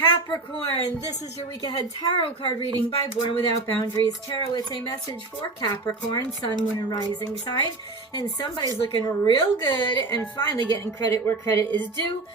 Capricorn, this is your week ahead tarot card reading by Born Without Boundaries Tarot. It's a message for Capricorn, Sun, Moon, and Rising sign. And somebody's looking real good and finally getting credit where credit is due.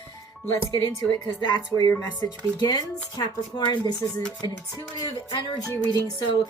Let's get into it because that's where your message begins. Capricorn, this is an intuitive energy reading, so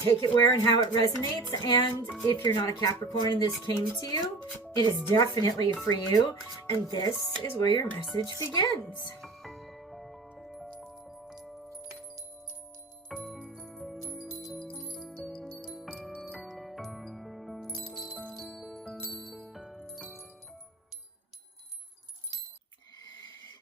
take it where and how it resonates. And if you're not a Capricorn and this came to you, it is definitely for you. And this is where your message begins.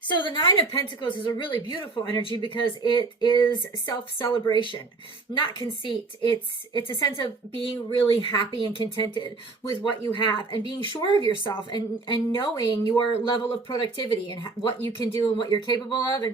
So the Nine of Pentacles is a really beautiful energy because it is self-celebration, not conceit. It's a sense of being really happy and contented with what you have and being sure of yourself and knowing your level of productivity and what you can do and what you're capable of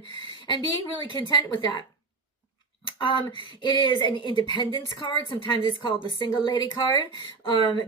and being really content with that. It is an independence card. Sometimes it's called the single lady card.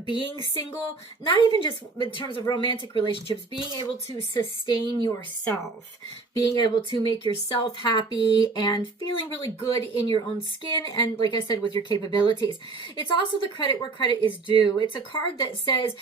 Being single, not even just in terms of romantic relationships, being able to sustain yourself, being able to make yourself happy and feeling really good in your own skin. And like I said, with your capabilities, it's also the credit where credit is due. It's a card that says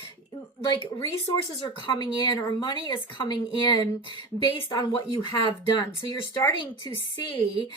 like resources are coming in or money is coming in based on what you have done. So you're starting to see,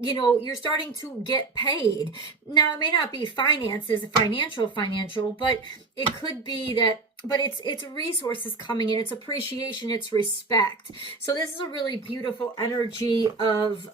you're starting to get paid. Now, it may not be finances, financial, but it could be that, but it's resources coming in, it's appreciation, it's respect. So this is a really beautiful energy of,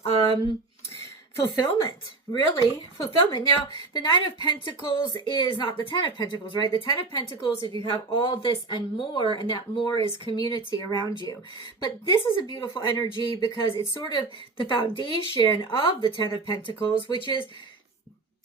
fulfillment, really fulfillment. Now, the Nine of Pentacles is not the Ten of Pentacles, right? The Ten of Pentacles, if you have all this and more, and that more is community around you. But this is a beautiful energy because it's sort of the foundation of the Ten of Pentacles, which is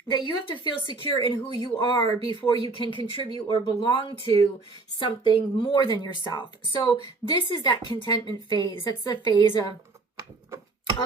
that you have to feel secure in who you are before you can contribute or belong to something more than yourself. So this is that contentment phase. That's the phase of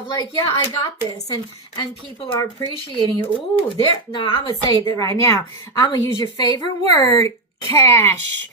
like, yeah, I got this, and people are appreciating it. Oh, no, I'm gonna say that right now. I'm gonna use your favorite word, cash.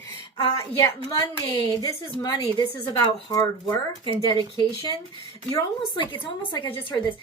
Yeah, money. This is money. This is about hard work and dedication. It's almost like I just heard this.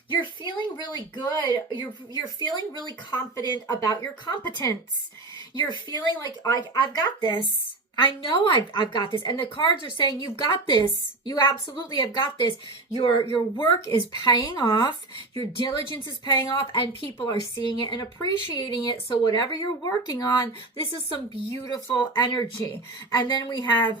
You're feeling really good. You're feeling really confident about your competence. You're feeling like I've got this. I know I've got this. And the cards are saying, you've got this. You absolutely have got this. Your work is paying off. Your diligence is paying off. And people are seeing it and appreciating it. So whatever you're working on, this is some beautiful energy. And then we have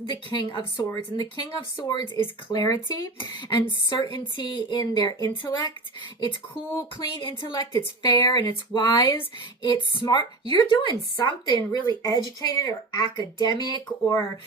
the King of Swords. And the King of Swords is clarity and certainty in their intellect. It's cool, clean intellect. It's fair and it's wise. It's smart. You're doing something really educated or academic, or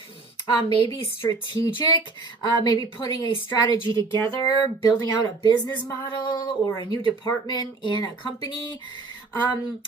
maybe strategic, maybe putting a strategy together, building out a business model or a new department in a company.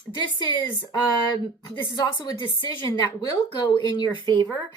This is also a decision that will go in your favor,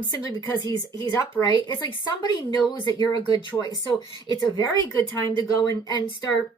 simply because he's upright. It's like somebody knows that you're a good choice. So it's a very good time to go and start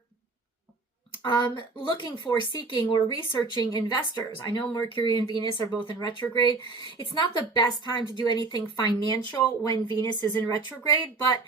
looking for, seeking, or researching investors. I know Mercury and Venus are both in retrograde. It's not the best time to do anything financial when Venus is in retrograde, but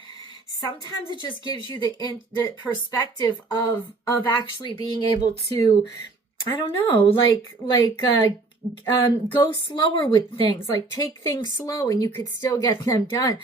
sometimes it just gives you the perspective of actually being able to, I don't know, go slower with things, like take things slow and you could still get them done.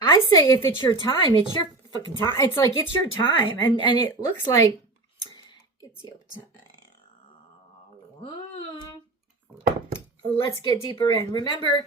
I say if it's your time, it's your fucking time. It's like, it's your time. And it looks like it's your time. Let's get deeper in. Remember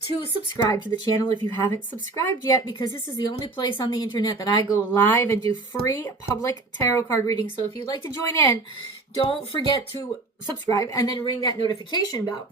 to subscribe to the channel if you haven't subscribed yet, because this is the only place on the internet that I go live and do free public tarot card readings. So if you'd like to join in, don't forget to subscribe and then ring that notification bell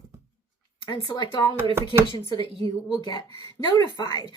and select all notifications so that you will get notified.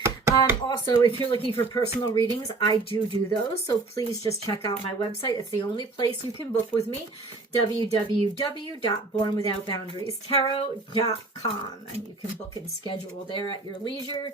Also, if you're looking for personal readings, I do those. So please just check out my website. It's the only place you can book with me, www.bornwithoutboundariestarot.com. And you can book and schedule there at your leisure.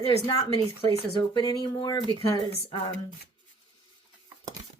There's not many places open anymore because I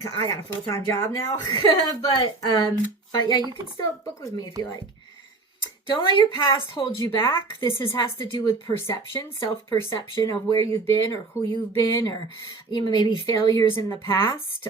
got a full-time job now. but yeah, you can still book with me if you like. Don't let your past hold you back. Has to do with perception, self-perception of where you've been or who you've been, or even maybe failures in the past.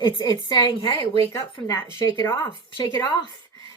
It's saying, hey, wake up from that, shake it off,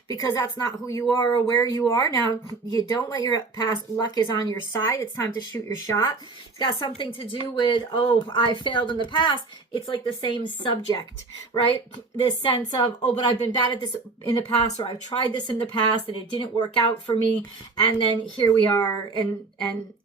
because that's not who you are or where you are. Now, you don't let your past, luck is on your side. It's time to shoot your shot. It's got something to do with, oh, I failed in the past. It's like the same subject, right? This sense of, oh, but I've been bad at this in the past, or I've tried this in the past and it didn't work out for me. And then here we are. And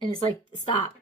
it's like, stop.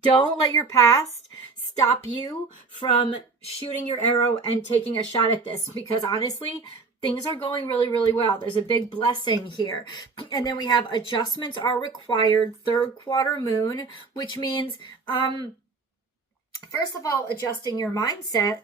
Don't let your past stop you from shooting your arrow and taking a shot at this, because honestly, things are going really, really well. There's a big blessing here. And then we have adjustments are required, third quarter moon, which means, first of all, adjusting your mindset,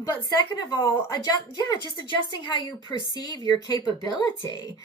but second of all, just adjusting how you perceive your capability.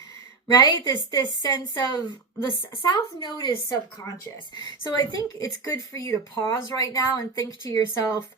Right? This sense of the South Node is subconscious. So I think it's good for you to pause right now and think to yourself,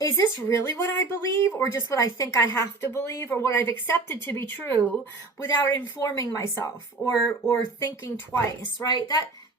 is this really what I believe, or just what I think I have to believe, or what I've accepted to be true without informing myself or thinking twice, right?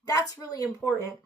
That's really important.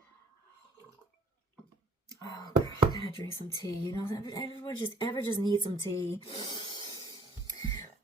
Oh, girl, I gotta drink some tea. You know, everyone just needs some tea.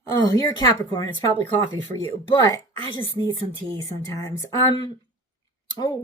Oh, you're a Capricorn. It's probably coffee for you, but I just need some tea sometimes. Oh, I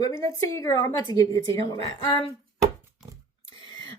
mean, let's see, girl. I'm about to give you the tea. Don't worry about it.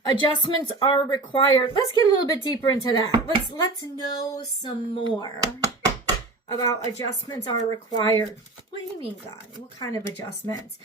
Adjustments are required. Let's get a little bit deeper into that. Let's know some more about adjustments are required. What do you mean, God? What kind of adjustments?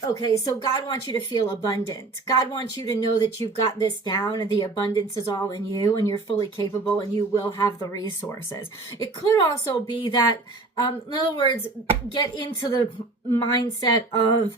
Okay, so God wants you to feel abundant. God wants you to know that you've got this down and the abundance is all in you and you're fully capable and you will have the resources. It could also be that, in other words, get into the mindset of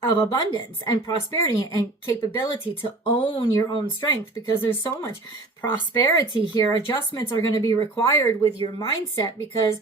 abundance and prosperity and capability to own your own strength, because there's so much prosperity here. Adjustments are going to be required with your mindset because,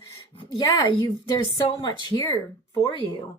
yeah, there's so much here for you.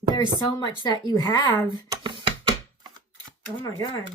There's so much that you have. Oh my God.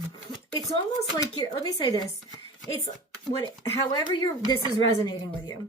It's almost like let me say this. It's however this is resonating with you.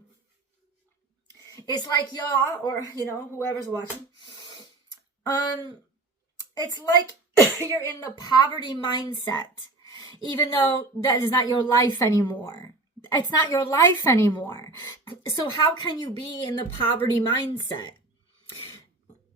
It's like y'all, or, whoever's watching. It's like you're in the poverty mindset, even though that is not your life anymore. It's not your life anymore. So how can you be in the poverty mindset?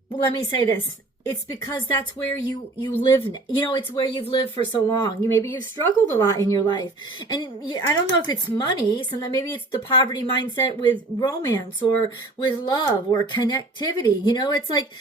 Well, let me say this. It's because that's where you live. It's where you've lived for so long. Maybe you've struggled a lot in your life. And I don't know if it's money. So maybe it's the poverty mindset with romance or with love or connectivity. It's like,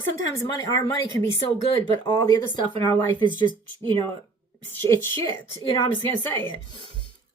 sometimes our money can be so good, but all the other stuff in our life is just, it's shit. I'm just going to say it.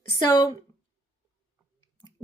So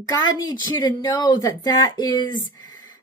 God needs you to know that is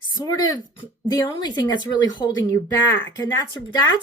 sort of the only thing that's really holding you back. And that's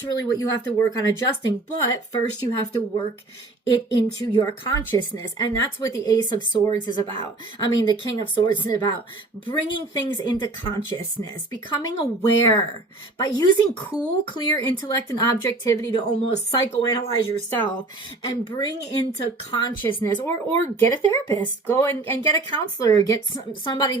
really what you have to work on adjusting. But first you have to work it into your consciousness. And that's what the Ace of Swords is about. The King of Swords is about bringing things into consciousness, becoming aware by using cool, clear intellect and objectivity to almost psychoanalyze yourself and bring into consciousness, or get a therapist, go and get a counselor, get somebody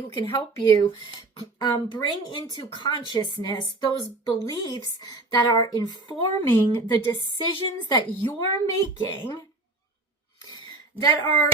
who can help you. Bring into consciousness those beliefs that are informing the decisions that you're making, that are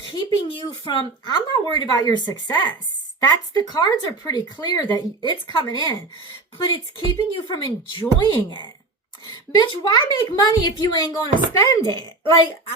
keeping you from, I'm not worried about your success. The cards are pretty clear that it's coming in, but it's keeping you from enjoying it. Bitch, why make money if you ain't going to spend it?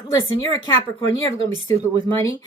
Listen, you're a Capricorn. You're never going to be stupid with money.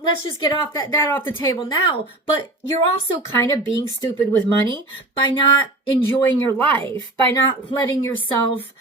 Let's just get off that off the table now. But you're also kind of being stupid with money by not enjoying your life, by not letting yourself,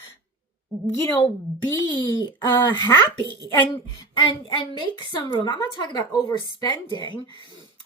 be happy and make some room. I'm not talking about overspending.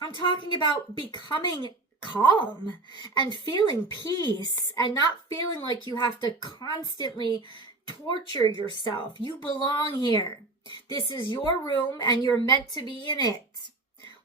I'm talking about becoming calm and feeling peace and not feeling like you have to constantly torture yourself. You belong here. This is your room and you're meant to be in it.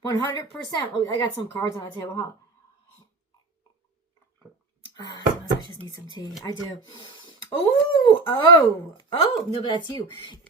100%. Oh, I got some cards on the table, huh? Sometimes I just need some tea. I do. No, but that's you.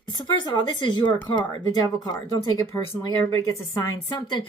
So first of all, this is your card, the devil card. Don't take it personally. Everybody gets assigned something.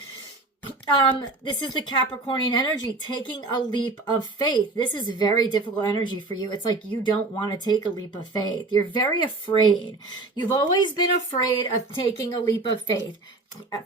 This is the Capricornian energy, taking a leap of faith. This is very difficult energy for you. It's like you don't want to take a leap of faith. You're very afraid. You've always been afraid of taking a leap of faith.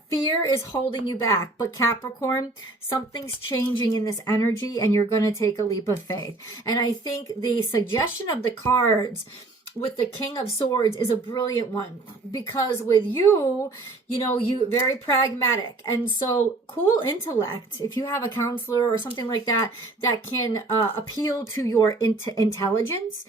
Fear is holding you back, but Capricorn, something's changing in this energy and you're going to take a leap of faith. And I think the suggestion of the cards with the King of Swords is a brilliant one, because with you, you know, you very pragmatic, and so cool intellect. If you have a counselor or something like that that can appeal to your intelligence,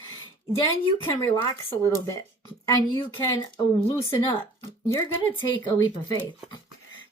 then you can relax a little bit and you can loosen up. You're gonna take a leap of faith.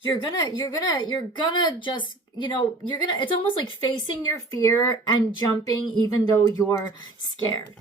You're gonna just, you know, it's almost like facing your fear and jumping even though you're scared.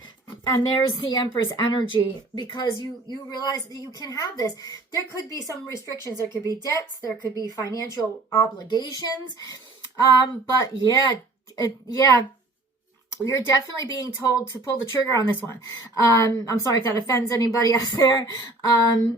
And there's the Empress energy, because you realize that you can have this. There could be some restrictions. There could be debts. There could be financial obligations. But yeah, you're definitely being told to pull the trigger on this one. I'm sorry if that offends anybody out there.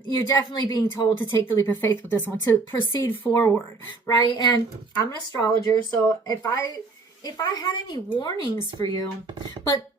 You're definitely being told to take the leap of faith with this one, to proceed forward, right? And I'm an astrologer, so if I had any warnings for you, but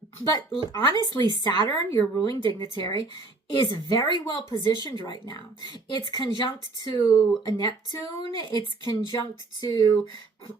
honestly, Saturn, your ruling dignitary, is very well positioned right now. It's conjunct to a Neptune. It's conjunct to,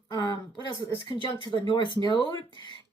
what else? It's conjunct to the North Node.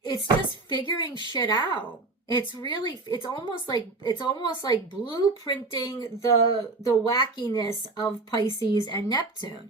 It's just figuring shit out. It's almost like blueprinting the wackiness of Pisces and Neptune.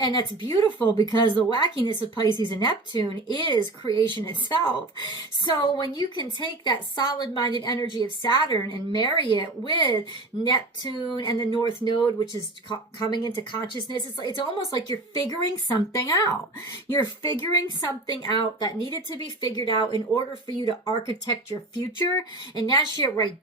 And that's beautiful, because the wackiness of Pisces and Neptune is creation itself. So when you can take that solid-minded energy of Saturn and marry it with Neptune and the North Node, which is coming into consciousness, it's almost like you're figuring something out. You're figuring something out that needed to be figured out in order for you to architect your future. And that shit right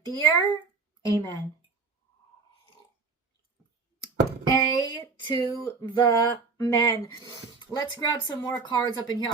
there, amen. A to the men. Let's grab some more cards up in here.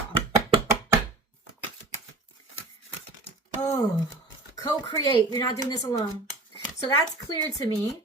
Oh, co-create. You're not doing this alone. So that's clear to me.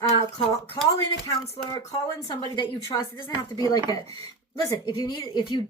Call in a counselor. Call in somebody that you trust. It doesn't have to be like a... Listen,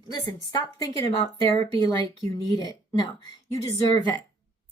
listen, stop thinking about therapy like you need it. No, you deserve it.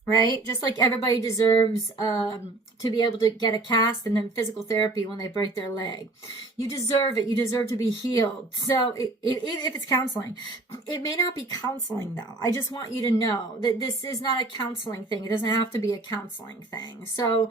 Right? Just like everybody deserves to be able to get a cast and then physical therapy when they break their leg. You deserve it. You deserve to be healed. So if it's counseling, it may not be counseling though. I just want you to know that this is not a counseling thing. It doesn't have to be a counseling thing. So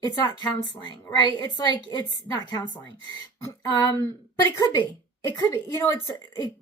it's not counseling, right? It's not counseling. But it could be. It could be, you know,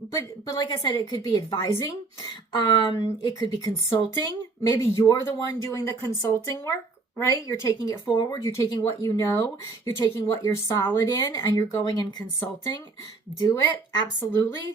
but like I said, it could be advising. It could be consulting. Maybe you're the one doing the consulting work, right? You're taking it forward. You're taking what you know. You're taking what you're solid in, and you're going and consulting. Do it, absolutely.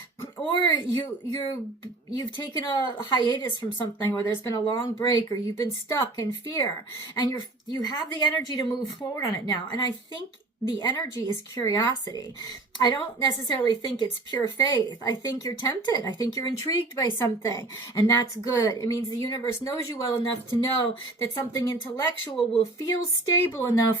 Or you've taken a hiatus from something, or there's been a long break, or you've been stuck in fear, and you have the energy to move forward on it now. And I think the energy is curiosity. I don't necessarily think it's pure faith. I think you're tempted. I think you're intrigued by something, and that's good. It means the universe knows you well enough to know that something intellectual will feel stable enough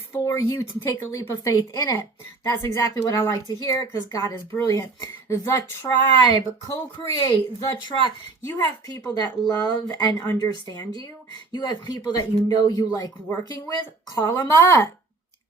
for you to take a leap of faith in it. That's exactly what I like to hear, because God is brilliant. The tribe, co-create, the tribe. You have people that love and understand you. You have people that you know you like working with. Call them up.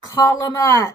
Call them up,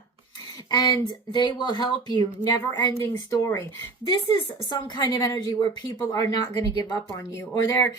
and they will help you. Never ending story. This is some kind of energy where people are not going to give up on you, or they're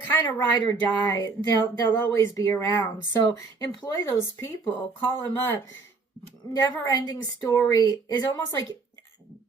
kind of ride or die. They'll always be around. So employ those people. Call them up. Never ending story is almost like,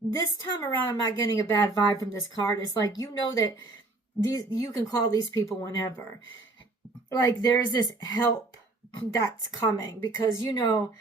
this time around, I'm not getting a bad vibe from this card. It's like, you know that you can call these people whenever. Like, there's this help that's coming, because you know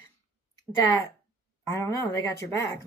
that, I don't know, they got your back.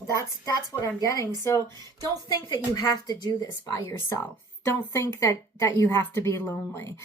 That's what I'm getting. So don't think that you have to do this by yourself. Don't think that you have to be lonely.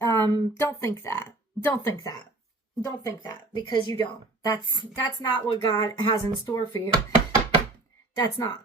Don't think that. Don't think that. Don't think that, because you don't. That's not what God has in store for you. That's not.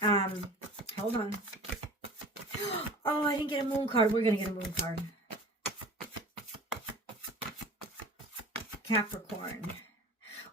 Hold on. Oh, I didn't get a moon card. We're going to get a moon card. Capricorn.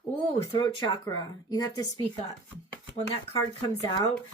Ooh, throat chakra. You have to speak up. When that card comes out,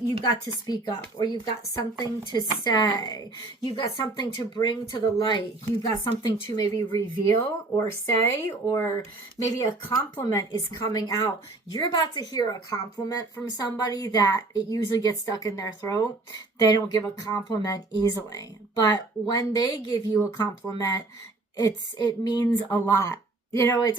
you've got to speak up, or you've got something to say. You've got something to bring to the light. You've got something to maybe reveal or say, or maybe a compliment is coming out. You're about to hear a compliment from somebody that it usually gets stuck in their throat. They don't give a compliment easily. But when they give you a compliment, it means a lot. You know, it's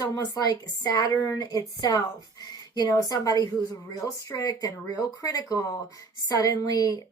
almost like Saturn itself. You know, somebody who's real strict and real critical, suddenly,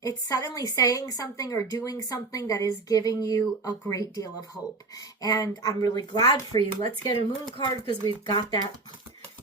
it's suddenly saying something or doing something that is giving you a great deal of hope. And I'm really glad for you. Let's get a moon card, because we've got that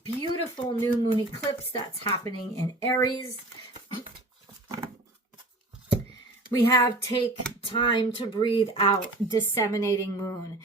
beautiful new moon eclipse that's happening in Aries. We have take time to breathe out, disseminating moon.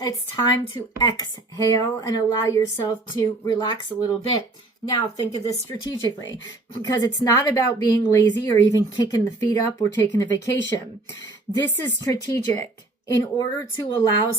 It's time to exhale and allow yourself to relax a little bit. Now, think of this strategically, because it's not about being lazy or even kicking the feet up or taking a vacation. This is strategic. In order to allow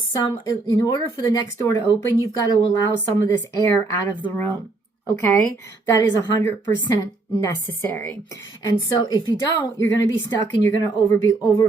in order for the next door to open, you've got to allow some of this air out of the room. Okay, that is 100% necessary. And so if you don't, you're going to be stuck, and you're going to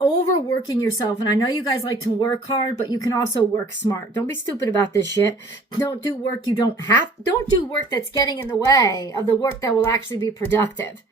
overworking yourself. And I know you guys like to work hard, but you can also work smart. Don't be stupid about this shit. Don't do work you don't have. Don't do work that's getting in the way of the work that will actually be productive.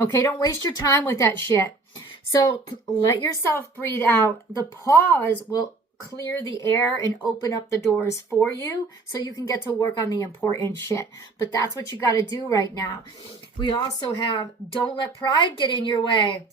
Okay, don't waste your time with that shit. So let yourself breathe out. The pause will clear the air and open up the doors for you, so you can get to work on the important shit. But that's what you got to do right now. We also have, don't let pride get in your way.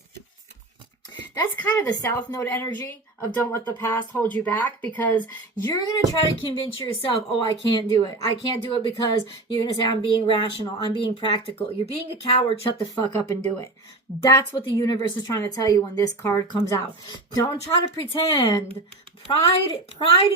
That's kind of the South Node energy of don't let the past hold you back, because you're going to try to convince yourself, oh, I can't do it. I can't do it because you're going to say, I'm being rational. I'm being practical. You're being a coward. Shut the fuck up and do it. That's what the universe is trying to tell you when this card comes out. Don't try to pretend. Pride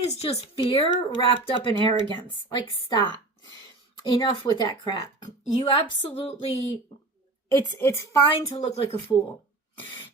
is just fear wrapped up in arrogance. Like, stop. Enough with that crap. You absolutely, it's fine to look like a fool.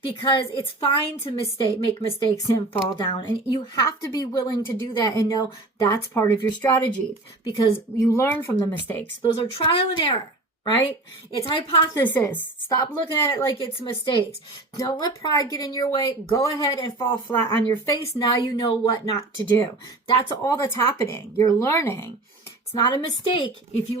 Because it's fine to make mistakes and fall down. And you have to be willing to do that and know that's part of your strategy, because you learn from the mistakes. Those are trial and error, right? It's hypothesis. Stop looking at it like it's mistakes. Don't let pride get in your way. Go ahead and fall flat on your face. Now you know what not to do. That's all that's happening. You're learning. It's not a mistake if you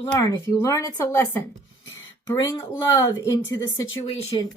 learn. If you learn, it's a lesson. Bring love into the situation.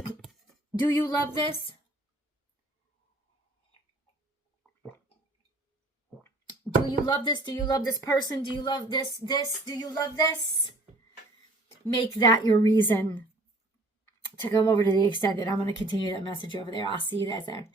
Do you love this? Do you love this? Do you love this person? Do you love this? Do you love this? Make that your reason to come over to the extended. I'm going to continue that message over there. I'll see you guys there.